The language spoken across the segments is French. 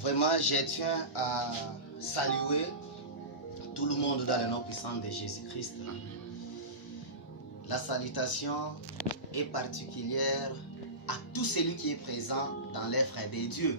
Vraiment, je tiens à saluer tout le monde dans le nom puissant de Jésus-Christ. La salutation est particulière à tout celui qui est présent dans l'œuvre de Dieu.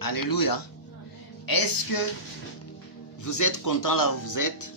Alléluia. Est-ce que vous êtes content là où vous êtes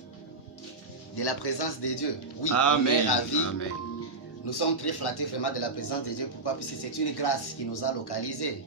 de la présence de Dieu? Oui, Amen. On est ravis. Amen. Nous sommes très flattés vraiment de la présence de Dieu. Pourquoi? Parce que c'est une grâce qui nous a localisés.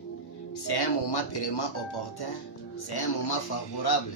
C'est un moment tellement opportun. C'est un moment favorable.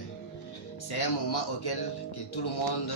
C'est un moment auquel que tout le monde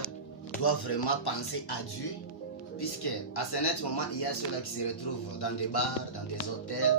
doit vraiment penser à Dieu. Puisque à ce net moment, il y a ceux-là qui se retrouvent dans des bars, dans des hôtels,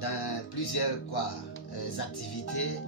dans plusieurs activités.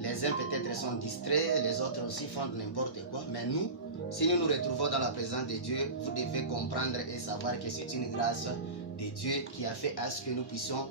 Les uns peut-être sont distraits, les autres aussi font n'importe quoi. Mais nous, si nous nous retrouvons dans la présence de Dieu, vous devez comprendre et savoir que c'est une grâce de Dieu qui a fait à ce que nous puissions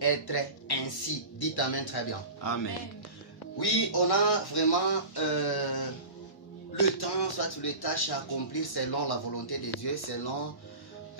être ainsi. Dites Amen très bien. Amen. Oui, on a vraiment le temps, soit les tâches à accomplir selon la volonté de Dieu, selon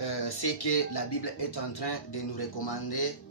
ce que la Bible est en train de nous recommander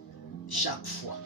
chaque fois.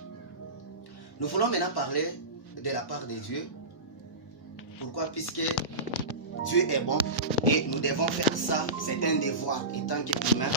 Nous voulons maintenant parler de la part de Dieu. Pourquoi? Puisque Dieu est bon et nous devons faire ça. C'est un devoir étant qu'humain.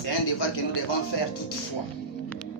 C'est un devoir que nous devons faire toutefois.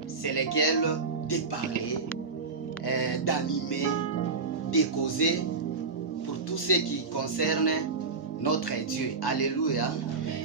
C'est lequel de parler, d'animer, de causer pour tout ce qui concerne notre Dieu. Alléluia.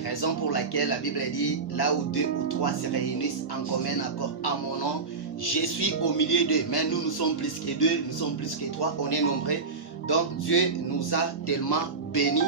Raison pour laquelle la Bible dit, là où 2 ou 3 se réunissent en commun accord à mon nom, je suis au milieu d'eux. Mais nous sommes plus que 2, nous sommes plus que 3, on est nombreux. Donc Dieu nous a tellement bénis.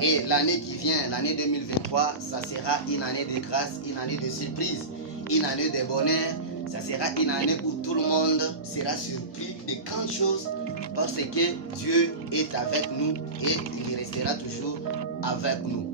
Et l'année qui vient, l'année 2023, ça sera une année de grâce, une année de surprise, une année de bonheur. Ça sera une année où tout le monde sera surpris de grandes choses parce que Dieu est avec nous et il restera toujours avec nous.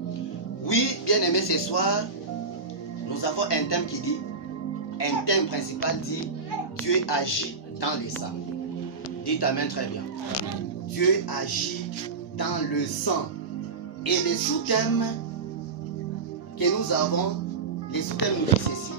Oui, bien aimé, ce soir, nous avons un thème qui dit, un thème principal dit, Dieu agit dans le sang. Dites Amen très bien. Dieu agit dans le sang. Et les sous-thèmes que nous avons, les sous-thèmes nous disent ceci.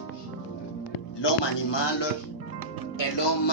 L'homme animal et l'homme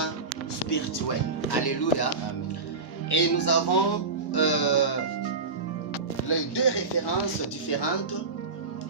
spirituel. Alléluia. Amen. Et nous avons les 2 références différentes.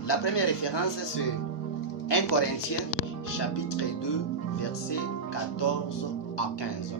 La première référence, c'est 1 Corinthiens, chapitre 2, versets 14 à 15.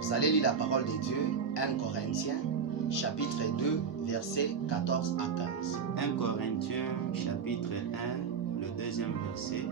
Vous allez lire la parole de Dieu, 1 Corinthiens, chapitre 2, versets 14 à 15. 1 Corinthiens, chapitre 1, le 2e verset.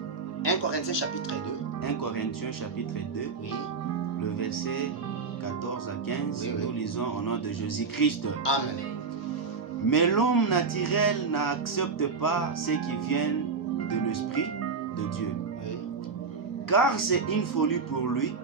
1 Corinthiens, chapitre 2. 1 Corinthiens, chapitre 2, Oui. le verset 14 à 15. Oui, nous oui. lisons au nom de Jésus-Christ. Amen. Mais l'homme naturel n'accepte pas ce qui vient de l'Esprit de Dieu, Oui. car c'est une folie pour lui.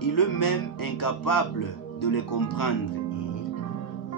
Il est même incapable de le comprendre,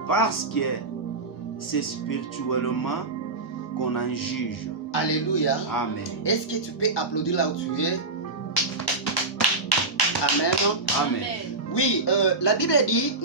parce que c'est spirituellement qu'on en juge. Alléluia. Amen. Est-ce que tu peux applaudir là où tu es? Amen. Amen. Oui, la Bible dit,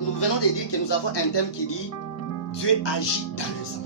nous venons de dire que nous avons un thème qui dit Dieu agit dans le sang.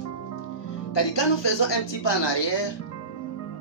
C'est-à-dire quand nous faisons un petit pas en arrière,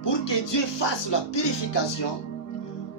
pour que Dieu fasse la purification,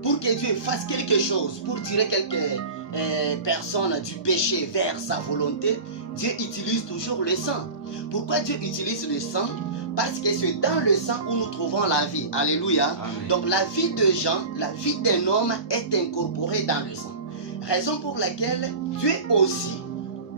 pour que Dieu fasse quelque chose, pour tirer quelques personnes du péché vers sa volonté, Dieu utilise toujours le sang. Pourquoi Dieu utilise le sang? Parce que c'est dans le sang où nous trouvons la vie. Alléluia. Amen. Donc la vie de Jean, la vie d'un homme est incorporée dans le sang. Raison pour laquelle Dieu aussi,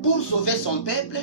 pour sauver son peuple,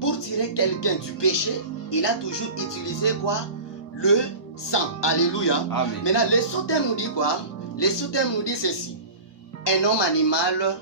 pour tirer quelqu'un du péché, il a toujours utilisé quoi? Le sang. Alléluia. Amen. Maintenant, les sous-thèmes nous dit quoi? Les sous-thèmes nous disent ceci. Un homme animal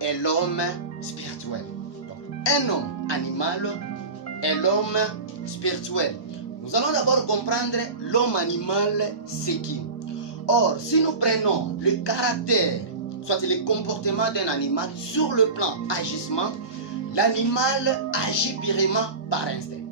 et l'homme spirituel. Donc, un homme animal et l'homme spirituel. Nous allons d'abord comprendre l'homme animal, c'est qui. Or, si nous prenons le caractère, soit le comportement d'un animal sur le plan agissement, l'animal agit purement par instinct.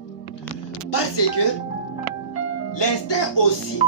Parce que l'instinct aussi,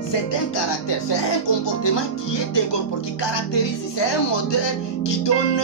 c'est un caractère, c'est un comportement qui est incorporé, qui caractérise, c'est un moteur qui donne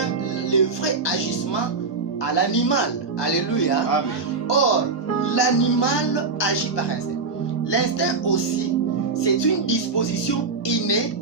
le vrai agissement à l'animal. Alléluia. Amen. Or, l'animal agit par instinct. L'instinct aussi, c'est une disposition innée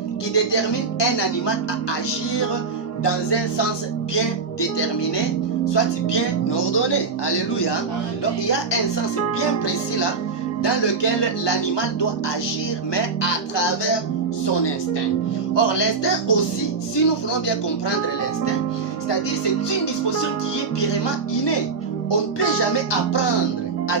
qui détermine un animal à agir dans un sens bien déterminé, soit bien ordonné. Alléluia. Donc il y a un sens bien précis là, dans lequel l'animal doit agir, mais à travers son instinct. Or, l'instinct aussi, si nous voulons bien comprendre l'instinct, c'est-à-dire c'est une disposition qui est purement innée. On ne peut jamais apprendre à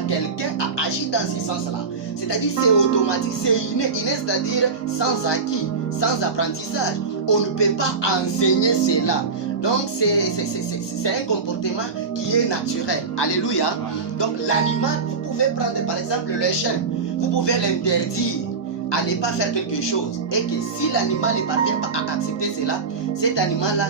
quelqu'un à agir dans ce sens-là. C'est-à-dire c'est automatique, c'est inné, c'est-à-dire sans acquis, sans apprentissage. On ne peut pas enseigner cela. Donc c'est un comportement qui est naturel. Alléluia. Donc l'animal, vous pouvez prendre par exemple le chien, vous pouvez l'interdire à ne pas faire quelque chose. Et que si l'animal ne parvient pas à accepter cela, cet animal-là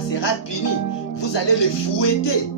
sera puni. Vous allez le fouetter.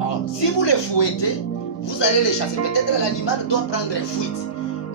Alors, si vous le fouettez, vous allez le chasser. Peut-être l'animal doit prendre fuite.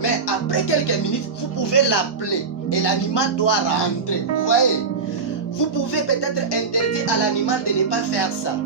Mais après quelques minutes, vous pouvez l'appeler. Et l'animal doit rentrer. Vous voyez? Vous pouvez peut-être interdire à l'animal de ne pas faire ça.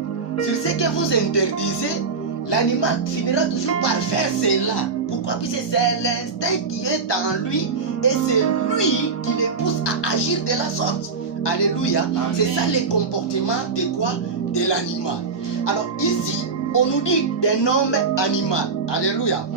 Sur ce que vous interdisez, l'animal finira toujours par faire cela. Pourquoi? Puisque c'est l'instinct qui est en lui et c'est lui qui le pousse à agir de la sorte. Alléluia. C'est ça le comportement de quoi? De l'animal. Alors ici, on nous dit d'un homme animal. Alléluia.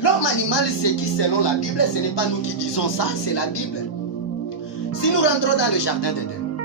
L'homme animal, c'est qui selon la Bible? Ce n'est pas nous qui disons ça, c'est la Bible. Si nous rentrons dans le jardin d'Éden,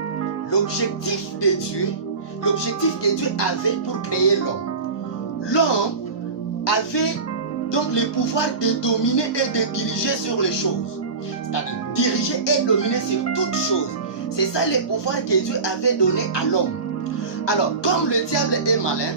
l'objectif de Dieu, l'objectif que Dieu avait pour créer l'homme avait donc le pouvoir de dominer et de diriger sur les choses. C'est-à-dire diriger et dominer sur toutes choses. C'est ça le pouvoir que Dieu avait donné à l'homme. Alors, comme le diable est malin,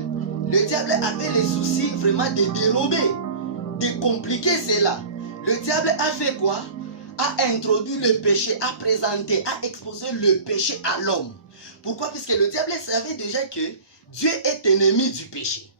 le diable avait le souci vraiment de dérober, de compliquer cela. Le diable a fait quoi? A introduit le péché, a présenté, a exposé le péché à l'homme. Pourquoi? Puisque le diable savait déjà que Dieu est ennemi du péché.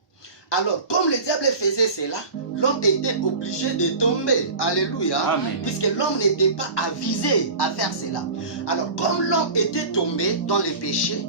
Alors, comme le diable faisait cela, l'homme était obligé de tomber. Alléluia. Amen. Puisque l'homme n'était pas avisé à faire cela. Alors, comme l'homme était tombé dans le péché,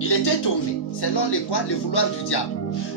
il était tombé, selon le vouloir du diable.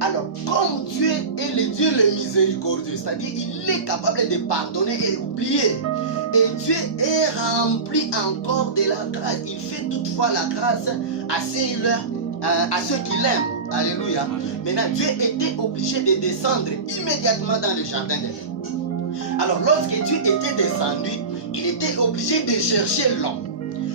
Alors, comme Dieu est le Dieu le miséricordieux, c'est-à-dire il est capable de pardonner et oublier. Et Dieu est rempli encore de la grâce. Il fait toutefois la grâce à ceux qui l'aiment. Alléluia. Maintenant, Dieu était obligé de descendre immédiatement dans le jardin d'Éden. Alors, lorsque Dieu était descendu, il était obligé de chercher l'homme.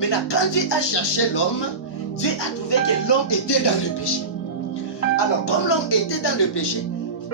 Maintenant, quand Dieu a cherché l'homme, Dieu a trouvé que l'homme était dans le péché. Alors, comme l'homme était dans le péché,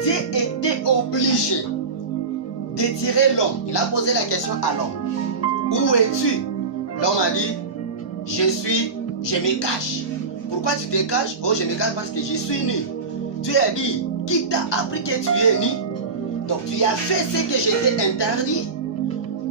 Dieu était obligé de tirer l'homme. Il a posé la question à l'homme. Où es-tu? L'homme a dit, je me cache. Pourquoi tu te caches? Oh, je me cache parce que je suis nu. Dieu a dit, qui t'a appris que tu es nu? Donc tu as fait ce que je t'ai interdit.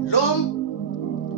L'homme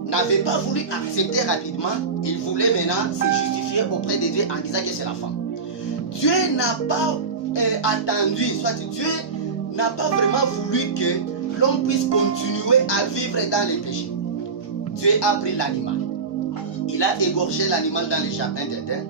n'avait pas voulu accepter rapidement. Il voulait maintenant se justifier auprès de Dieu en disant que c'est la femme. Dieu n'a pas attendu, soit Dieu n'a pas vraiment voulu que l'homme puisse continuer à vivre dans les péchés. Dieu a pris l'animal. Il a égorgé l'animal dans le jardin d'Éden.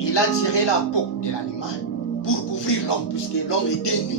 Il a tiré la peau de l'animal pour couvrir l'homme, puisque l'homme était nu.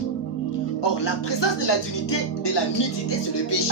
Or, la présence de la nudité, c'est le péché.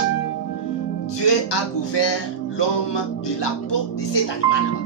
Dieu a couvert l'homme de la peau de cet animal-là.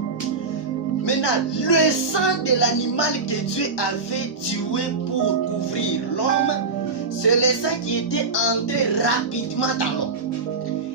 Maintenant, le sang de l'animal que Dieu avait tué pour couvrir l'homme, c'est le sang qui était entré rapidement dans l'homme.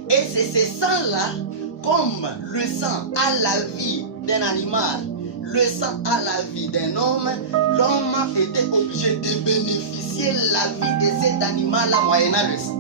Et c'est ce sang-là, comme le sang a la vie d'un animal, le sang a la vie d'un homme, l'homme était obligé de bénéficier la vie de cet animal-là moyennant le sang.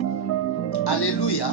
Alléluia.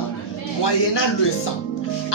Moyennant le sang.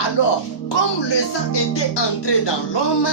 Alors, comme le sang était entré dans l'homme,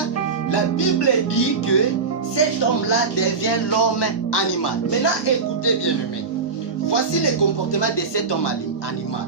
la Bible dit que cet homme-là devient l'homme animal. Maintenant, écoutez bien, aimé. Voici le comportement de cet homme animal.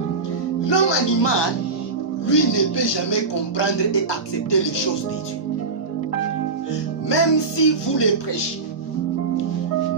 L'homme animal, lui, ne peut jamais comprendre et accepter les choses de Dieu. Même si vous les prêchez,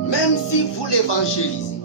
même si vous l'évangélisez,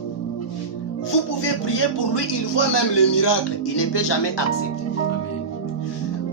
vous pouvez prier pour lui, il voit même le miracle, il ne peut jamais accepter.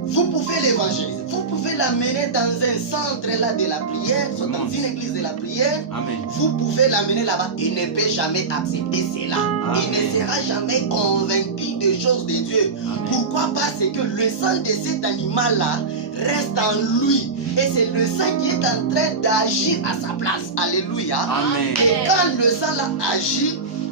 Vous pouvez l'évangéliser, vous pouvez l'amener dans un centre là de la prière, soit dans une église de la prière. Amen. Vous pouvez l'amener là-bas, il ne peut jamais accepter cela. Amen. Il ne sera jamais convaincu des choses de Dieu. Amen. Pourquoi? Parce que le sang de cet animal-là reste en lui. Et c'est le sang qui est en train d'agir à sa place. Alléluia. Amen. Et quand le sang-là agit,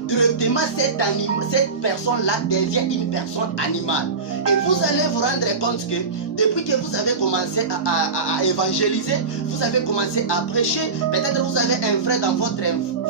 directement cette personne-là devient une personne animale. Et vous allez vous rendre compte que depuis que vous avez commencé à évangéliser, vous avez commencé à prêcher, peut-être vous avez un frère dans votre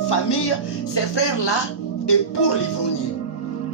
famille, ce frère-là est pour l'ivrognerie.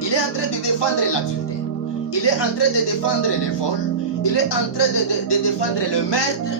Il est en train de défendre l'adultère. Il est en train de défendre les vols. Il est en train de défendre le maître.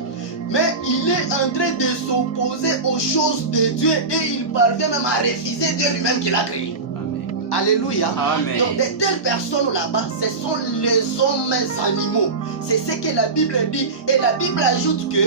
Mais il est en train de s'opposer aux choses de Dieu et il parvient même à refuser Dieu lui-même qui l'a créé. Amen. Alléluia. Amen. Donc de telles personnes là-bas, ce sont les hommes animaux. C'est ce que la Bible dit. Et la Bible ajoute que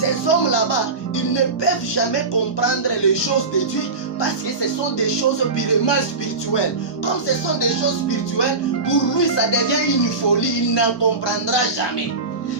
ces hommes là-bas, ils ne peuvent jamais comprendre les choses de Dieu parce que ce sont des choses purement spirituelles. Comme ce sont des choses spirituelles, pour lui ça devient une folie, il n'en comprendra jamais.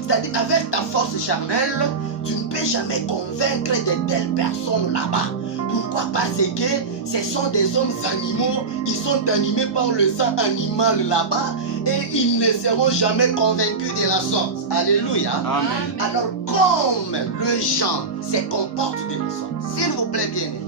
C'est-à-dire, avec ta force charnelle, tu ne peux jamais convaincre de telles personnes là-bas. Pourquoi? Parce que ce sont des hommes animaux, ils sont animés par le sang animal là-bas et ils ne seront jamais convaincus de la sorte. Alléluia. Amen. Alors, comme les gens se comportent de la sorte, s'il vous plaît, bien aimé,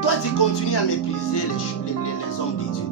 toi tu continues à mépriser les hommes de Dieu.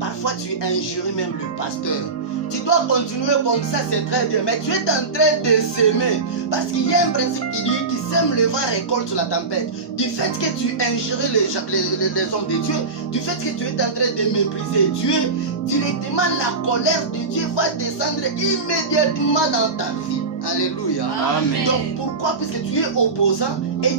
Parfois tu injures même le pasteur. Tu dois continuer comme ça, c'est très bien. Mais tu es en train de s'aimer. Parce qu'il y a un principe qui dit qui sème le vent récolte la tempête. Du fait que tu injures les hommes de Dieu, du fait que tu es en train de mépriser Dieu, directement la colère de Dieu va descendre immédiatement dans ta vie. Alléluia. Amen. Donc pourquoi? Parce que tu es opposant et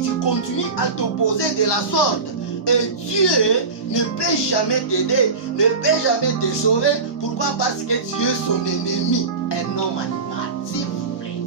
tu continues à t'opposer de la sorte. Et Dieu ne peut jamais t'aider, ne peut jamais te sauver. Pourquoi? Parce que tu es son ennemi, un homme animal. S'il vous plaît,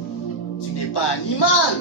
tu n'es pas animal.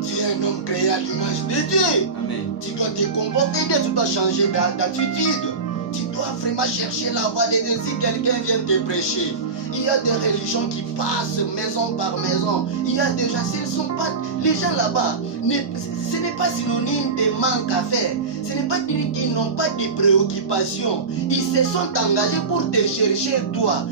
Tu es un homme créé à l'image de Dieu. Amen. Tu dois te comporter bien, tu dois changer d'attitude. Tu dois vraiment chercher la voie de Dieu. Si quelqu'un vient te prêcher, il y a des religions qui passent maison par maison. Il y a des gens, s'ils sont pas, les gens là-bas, ce n'est pas synonyme de manque à faire. Ce n'est pas dire qu'ils n'ont pas de préoccupations. Ils se sont engagés pour te chercher toi.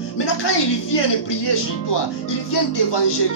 Maintenant, quand ils viennent prier chez toi, ils viennent t'évangéliser,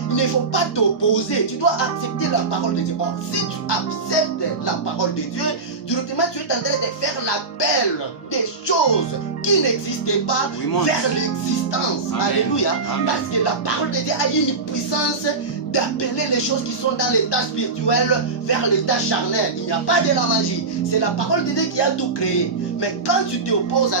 il ne faut pas t'opposer. Tu dois accepter la parole de Dieu. Or, si tu acceptes la parole de Dieu, directement tu es en train de faire l'appel des choses qui n'existaient pas vers l'existence. Amen. Alléluia. Amen. Parce que la parole de Dieu a une puissance d'appeler les choses qui sont dans l'état spirituel vers l'état charnel. Il n'y a pas de la magie. C'est la parole de Dieu qui a tout créé. Mais quand tu t'opposes à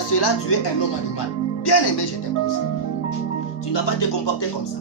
cela, tu es un homme animal. Bien aimé, je te conseille. Tu ne dois pas te comporter comme ça.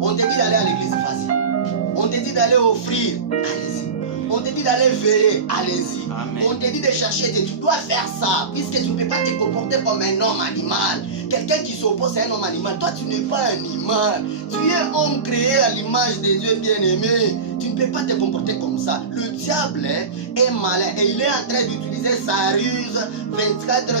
On te dit d'aller à l'église, vas-y. On te dit d'aller offrir, allez-y. On te dit d'aller veiller, allez-y. Amen. On te dit de chercher, tu dois faire ça, puisque tu ne peux pas te comporter comme un homme animal. Quelqu'un qui s'oppose à un homme animal, toi tu n'es pas animal. Tu es un homme créé à l'image de Dieu bien-aimé. Tu ne peux pas te comporter comme ça. Le diable est malin et il est en train d'utiliser sa ruse 24 heures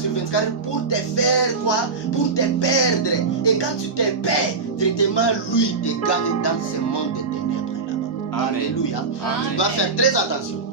sur 24 pour te faire quoi? Pour te perdre. Et quand tu te perds, directement lui te gagne dans ce monde de ténèbres là-bas. Amen. Alléluia. Amen. Tu dois faire très attention.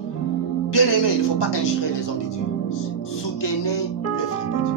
Bien-aimé, il ne faut pas injurer les hommes de Dieu. Soutenez l'œuvre de Dieu.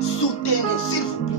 Soutenez, s'il vous plaît.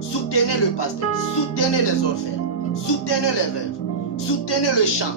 Soutenez le pasteur. Soutenez les orphelins. Soutenez les veuves. Soutenez le chant.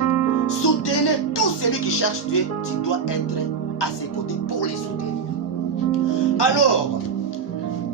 Soutenez tout celui qui cherche Dieu. Tu dois être à ses côtés pour les soutenir. Alors,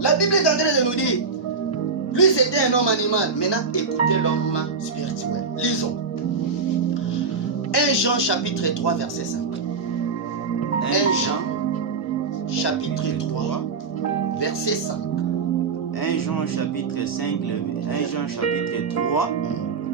la Bible est en train de nous dire, lui c'était un homme animal. Maintenant, écoutez l'homme spirituel. Lisons. 1 Jean chapitre 3 verset 5. 1 Jean chapitre 3 verset 5. 1 Jean chapitre 5, 1 Jean chapitre 3,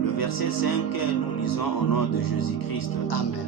le verset 5, nous lisons au nom de Jésus-Christ. Amen.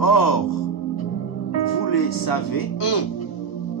Or, vous le savez,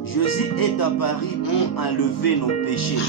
Jésus est apparu pour enlever nos péchés.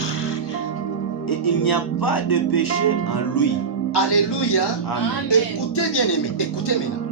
Et il n'y a pas de péché en lui. Alléluia. Amen. Écoutez bien aimé, écoutez maintenant.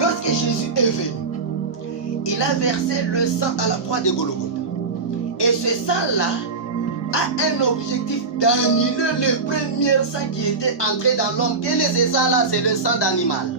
Lorsque Jésus est venu, il a versé le sang à la croix de Golgotha. Et ce sang-là a un objectif d'annuler le premier sang qui était entré dans l'homme. Quel est ce sang-là? C'est le sang d'animal.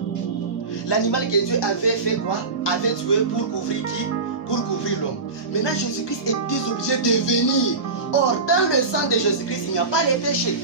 L'animal que Dieu avait fait quoi? Avait tué pour couvrir qui? Pour couvrir l'homme. Maintenant, Jésus-Christ est désobligé de venir. Or, dans le sang de Jésus-Christ, il n'y a pas de péché.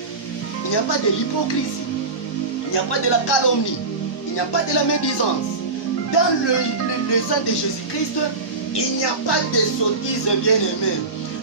Il n'y a pas de l'hypocrisie. Il n'y a pas de la calomnie. Il n'y a pas de la médisance. Dans le sang de Jésus-Christ, il n'y a pas de sottise bien-aimée.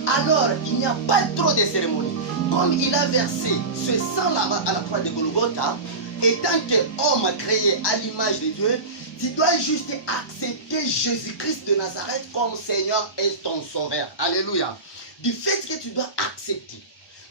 Alors, il n'y a pas trop de cérémonie. Comme il a versé ce sang là-bas à la croix de Golgotha, étant qu'homme créé à l'image de Dieu, tu dois juste accepter Jésus-Christ de Nazareth comme Seigneur et ton Sauveur. Alléluia. Du fait que tu dois accepter,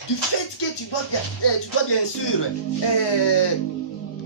du fait que tu dois bien sûr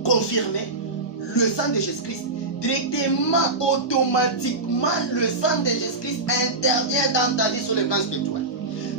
confirmer le sang de Jésus-Christ, directement, automatiquement, le sang de Jésus-Christ intervient dans ta vie sur le plan spirituel.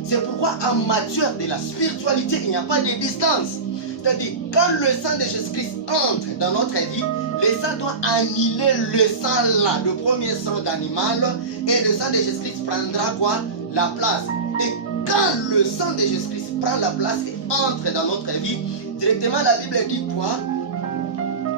C'est pourquoi en matière de la spiritualité, il n'y a pas de distance. C'est-à-dire, quand le sang de Jésus-Christ entre dans notre vie, le sang doit annihiler le sang là, le premier sang d'animal, et le sang de Jésus-Christ prendra quoi? La place. Et quand le sang de Jésus-Christ prend la place et entre dans notre vie, directement la Bible dit quoi?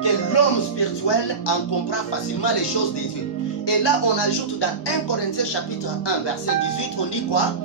Que l'homme spirituel en comprend facilement les choses de Dieu. Et là, on ajoute dans 1 Corinthiens chapitre 1, verset 18, on dit quoi?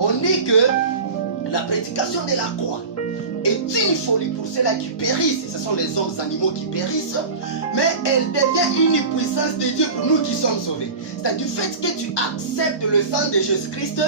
On dit que la prédication de la croix est une folie pour ceux-là qui périssent. Ce sont les hommes animaux qui périssent. Mais elle devient une puissance de Dieu pour nous qui sommes sauvés. C'est-à-dire du fait que tu acceptes le sang de Jésus-Christ,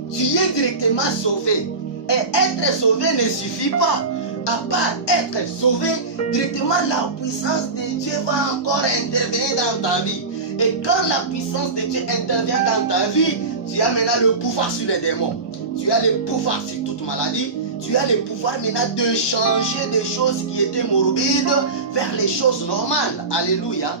tu es directement sauvé. Et être sauvé ne suffit pas. À part être sauvé, directement la puissance de Dieu va encore intervenir dans ta vie. Et quand la puissance de Dieu intervient dans ta vie, tu as maintenant le pouvoir sur les démons. Tu as le pouvoir sur toute maladie. Tu as le pouvoir maintenant de changer des choses qui étaient morbides vers les choses normales. Alléluia.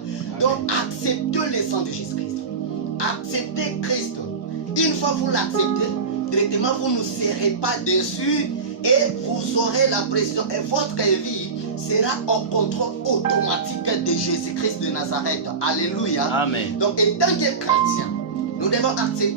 Donc acceptez le sang de Jésus-Christ. Acceptez Christ. Une fois que vous l'acceptez, directement vous ne serez pas dessus et vous aurez la précision. Et votre vie sera au contrôle automatique de Jésus-Christ de Nazareth. Alléluia. Amen. Donc, étant que chrétiens, nous devons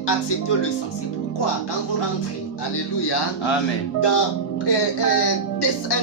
accepter le sang. C'est pourquoi, quand vous rentrez, alléluia, Amen. dans 1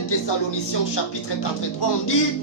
Thessaloniciens chapitre 4 et 3, on dit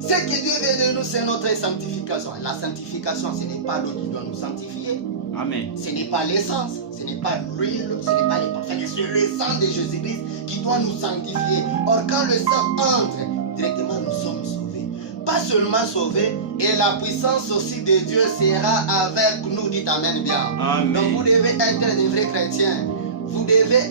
ce que Dieu veut de nous, c'est notre sanctification. La sanctification, ce n'est pas l'eau qui doit nous sanctifier. Amen. Ce n'est pas l'essence, ce n'est pas l'huile, ce n'est pas les parfums, c'est le sang de Jésus-Christ qui doit nous sanctifier. Or, quand le sang entre, directement nous sommes sauvés. Pas seulement sauvés, et la puissance aussi de Dieu sera avec nous. Dites Amen bien. Amen. Donc vous devez être des vrais chrétiens. Vous devez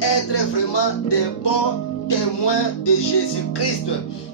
être vraiment des bons témoins de Jésus-Christ.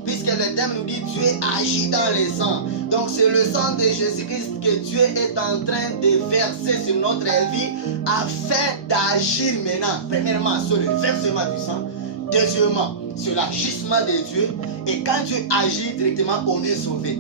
Puisque le thème nous dit Dieu agit dans les sangs. Donc c'est le sang de Jésus-Christ que Dieu est en train de verser sur notre vie afin d'agir maintenant. Premièrement sur le versement du sang. Deuxièmement sur l'agissement de Dieu. Et quand Dieu agit directement, on est sauvé.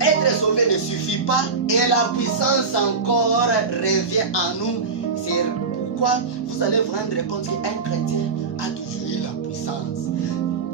Être sauvé ne suffit pas et la puissance encore revient à nous. C'est pourquoi vous allez vous rendre compte qu'un chrétien a toujours eu la puissance.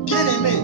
Bien aimé,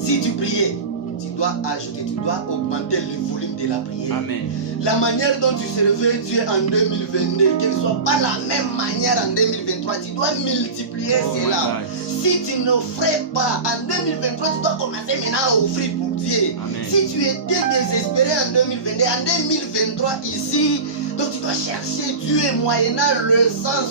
si tu priais, tu dois ajouter, tu dois augmenter le volume de la prière. Amen. La manière dont tu servais Dieu en 2022, qu'elle ne soit pas la même manière en 2023, tu dois multiplier cela. Si tu n'offrais pas en 2023, tu dois commencer maintenant à offrir pour Dieu. Amen. Si tu étais désespéré en 2022, en 2023 ici, donc tu dois chercher Dieu moyennant le sang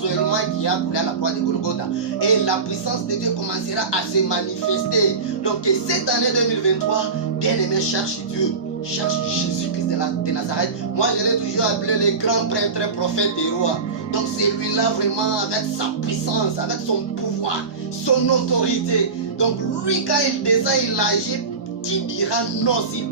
seulement qui a coulé à la croix de Golgotha. Et la puissance de Dieu commencera à se manifester. Donc cette année 2023, bien aimé, cherche Dieu. Cherche Jésus-Christ de Nazareth. Moi, je l'ai toujours appelé le grand prêtre, prophète et roi. Donc c'est lui-là vraiment avec sa puissance, avec son pouvoir, son autorité. Donc lui, quand il descend, il agit. Qui dira non si lui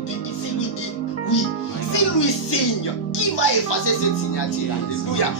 dit oui? Si lui signe, qui va effacer cette signature? Alléluia.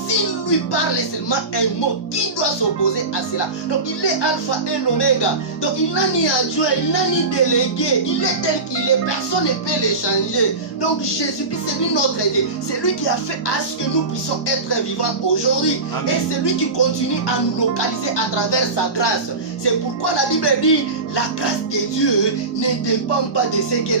Si lui parle seulement un mot, qui doit s'opposer à cela? Donc il est alpha et l'oméga. Donc il n'a ni adjoint, il n'a ni délégué. Il est tel qu'il est, personne ne peut le changer. Donc Jésus-Christ, c'est lui notre Dieu. C'est lui qui a fait à ce que nous puissions être vivants aujourd'hui. Et c'est lui qui continue à nous localiser à travers sa grâce. C'est pourquoi la Bible dit, la grâce de Dieu ne dépend pas de ce que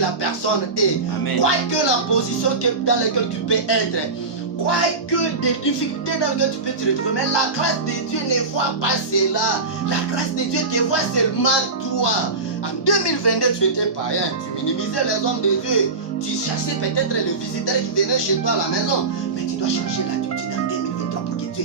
la personne est. Quoique la position dans laquelle tu peux être, quoique des difficultés dans lesquelles tu peux te retrouver, mais la grâce de Dieu ne voit pas cela. La grâce de Dieu te voit seulement toi. En 2022, tu étais païen, tu minimisais les hommes de Dieu, tu cherchais peut-être le visiteur qui venait chez toi à la maison, mais tu dois changer l'attitude en 2023.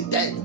t'aide.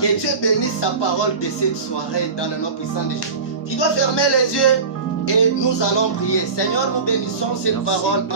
Que Dieu bénisse sa parole de cette soirée dans le nom puissant de Jésus. Tu dois fermer les yeux et nous allons prier. Seigneur, nous bénissons cette parole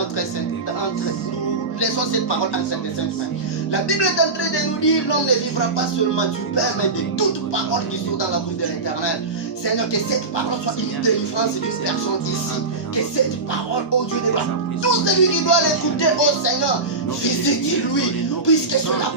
nous laissons cette parole en sainte main. La Bible est en train de nous dire, l'homme ne vivra pas seulement du pain, mais de toute parole qui sont dans la bouche de l'Éternel. Seigneur, que cette parole soit une délivrance d'une personne ici. Que cette parole, oh Dieu de gloire, tout celui qui doit l'écouter, oh Seigneur, visite-lui, puisque c'est la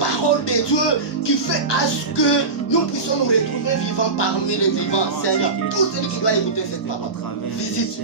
parole de Dieu qui fait à ce que nous puissions nous retrouver vivants parmi les vivants. Seigneur, tout celui qui doit écouter cette parole, visite.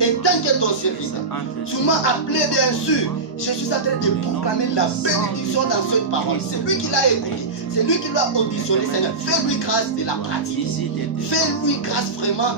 Et tant que ton serviteur, tu m'as appelé bien sûr, je suis en train de proclamer la bénédiction dans cette parole. C'est lui qui l'a écouté, c'est lui qui l'a auditionné. Seigneur, fais-lui grâce de la pratique. Fais-lui grâce vraiment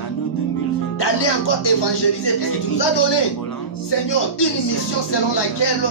d'aller encore évangéliser, parce que tu nous as donné, Seigneur, une mission selon laquelle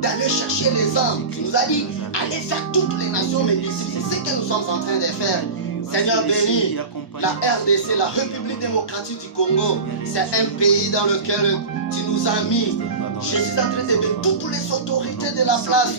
d'aller chercher les âmes. Tu nous as dit, allez faire toutes les nations, mais ici, c'est ce que nous sommes en train de faire. Seigneur, bénis la RDC, la République démocratique du Congo. C'est un pays dans lequel tu nous as mis. Je suis en train de bénir toutes les autorités de la place.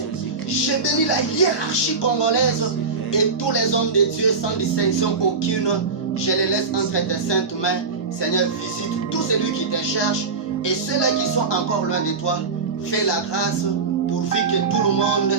Je bénis la hiérarchie congolaise et tous les hommes de Dieu sans distinction aucune. Je les laisse entre tes saintes mains. Seigneur, visite tous celui qui te cherche et ceux-là qui sont encore loin de toi. Fais la grâce pourvu que tout le monde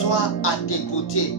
soit à tes côtés.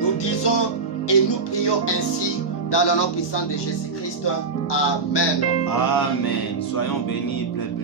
Nous disons et nous prions ainsi dans le nom puissant de Jésus-Christ. Amen. Amen. Soyons bénis, peuple.